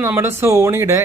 നമ്മുടെ സോണിയുടെ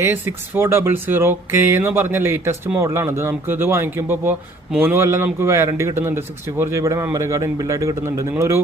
A6400K എന്ന് പറഞ്ഞ ലേറ്റസ്റ്റ് മോഡലാണിത്. നമുക്ക് ഇത് വാങ്ങിക്കുമ്പോൾ ഇപ്പോൾ 3 കൊല്ലം നമുക്ക് വാറണ്ടി കിട്ടുന്നുണ്ട്. 64 GB മെമ്മറി കാർഡ് ഇൻബിൽഡ് ആയിട്ട് കിട്ടുന്നുണ്ട്. നിങ്ങളൊരു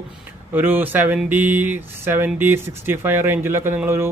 65 റേഞ്ചിലൊക്കെ നിങ്ങളൊരു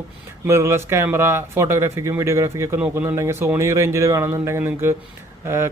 മിറർലെസ് ക്യാമറ ഫോട്ടോഗ്രാഫിക്കും വീഡിയോഗ്രാഫിക്കും ഒക്കെ നോക്കുന്നുണ്ടെങ്കിൽ സോണി റേഞ്ചിൽ വേണമെന്നുണ്ടെങ്കിൽ നിങ്ങൾക്ക്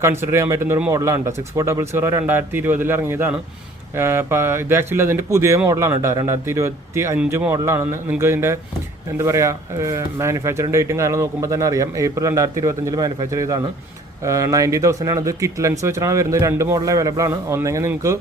കൺസിഡർ ചെയ്യാൻ പറ്റുന്ന ഒരു മോഡലാണ് കേട്ടോ. 6400 2020 ഇറങ്ങിയതാണ്. ഇത് ആക്ച്വലി അതിന്റെ പുതിയ മോഡലാണ് കേട്ടോ. 2025 മോഡലാണ്. നിങ്ങൾക്ക് ഇതിന്റെ എന്താ പറയുക മാനുഫാക്ചറിംഗ് ഡേറ്റും കാര്യങ്ങളും നോക്കുമ്പോൾ തന്നെ അറിയാം. ഏപ്രിൽ 2025 മാനുഫാക്ചർ ചെയ്താണ്. 90,000 ആണ്. ഇത് കിറ്റ് ലെൻസ് വെച്ചിട്ടാണ് വരുന്നത്. 2 മോഡൽ അവൈലബിൾ ആണ്. ഒന്നെങ്കിൽ നിങ്ങൾക്ക്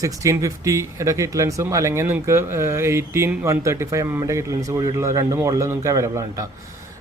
1650 കിറ്റ് ലെൻസും അല്ലെങ്കിൽ നിങ്ങൾക്ക് 18135mm കിറ്റ് ലെൻസ് കൂടിയിട്ടുള്ള 2 മോഡൽ നിങ്ങൾക്ക് അവൈലബിൾ ആണ് കേട്ടോ.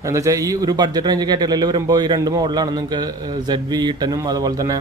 എന്താ വെച്ചാൽ ഈ ഒരു ബഡ്ജറ്റ് റേഞ്ച് കാറ്റഗറിയിൽ വരുമ്പോൾ ഈ 2 മോഡലാണ് നിങ്ങൾക്ക് ZV-E10 അതുപോലെ തന്നെ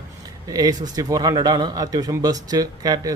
A6400 ആണ് അത്യാവശ്യം ബെസ്റ്റ്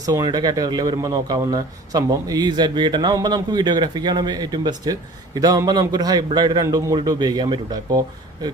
സോണിയുടെ കാറ്റഗറിയിൽ വരുമ്പോൾ നോക്കാവുന്ന സംഭവം. ഈ ZV-E10 ആകുമ്പോൾ നമുക്ക് വീഡിയോഗ്രാഫിക്കാണ് ഏറ്റവും ബെസ്റ്റ്. ഇതാകുമ്പോൾ നമുക്കൊരു ഹൈബ്രിഡായിട്ട് 2 കൂടിയിട്ട് ഉപയോഗിക്കാൻ പറ്റൂട്ടോ. ഇപ്പോൾ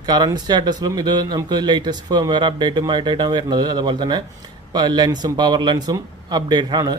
കറണ്ട് സ്റ്റാറ്റസിലും ഇത് നമുക്ക് ലേറ്റസ്റ്റ് ഫേംവെയർ അപ്ഡേറ്റുമായിട്ടാണ് വരുന്നത്. അതുപോലെ തന്നെ ലെൻസും പവർ ലെൻസും അപ്ഡേറ്റ് ആണ്.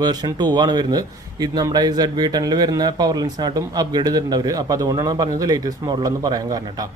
വേർഷൻ 2 ആണ് വരുന്നത്. ഇത് നമ്മുടെ ഈ ZV-E10 വരുന്ന പവർ ലെൻസിനായിട്ടും അപ്ഗ്രേഡ് ചെയ്തിട്ടുണ്ട് അവർ. അപ്പോൾ അതുകൊണ്ടാണ് പറഞ്ഞത് ലേറ്റസ്റ്റ് മോഡലെന്ന് പറയാൻ കാരണം കേട്ടോ.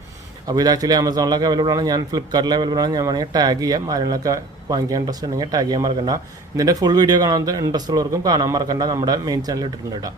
അപ്പോൾ ഇത് ആക്ച്വലി ആമസോണിലൊക്കെ അവൈലബിൾ ആണ്. ഞാൻ ഫ്ലിപ്കാർട്ടിൽ അവൈലബിൾ ആണ്. ഞാൻ വേണമെങ്കിൽ ടാഗ് ചെയ്യാം. ആരെങ്കിലൊക്കെ വാങ്ങിക്കാൻ ഇൻട്രസ്റ്റ് ഉണ്ടെങ്കിൽ ടാഗ് ചെയ്യാൻ മറക്കണ്ട. ഇതിൻ്റെ ഫുൾ വീഡിയോ കാണാൻ ഇൻട്രസ്റ്റ് ഉള്ളവർക്കും കാണാൻ മറക്കണ്ട. നമ്മുടെ മെയിൻ ചാനൽ ഇട്ടിട്ടുണ്ട് കേട്ടോ.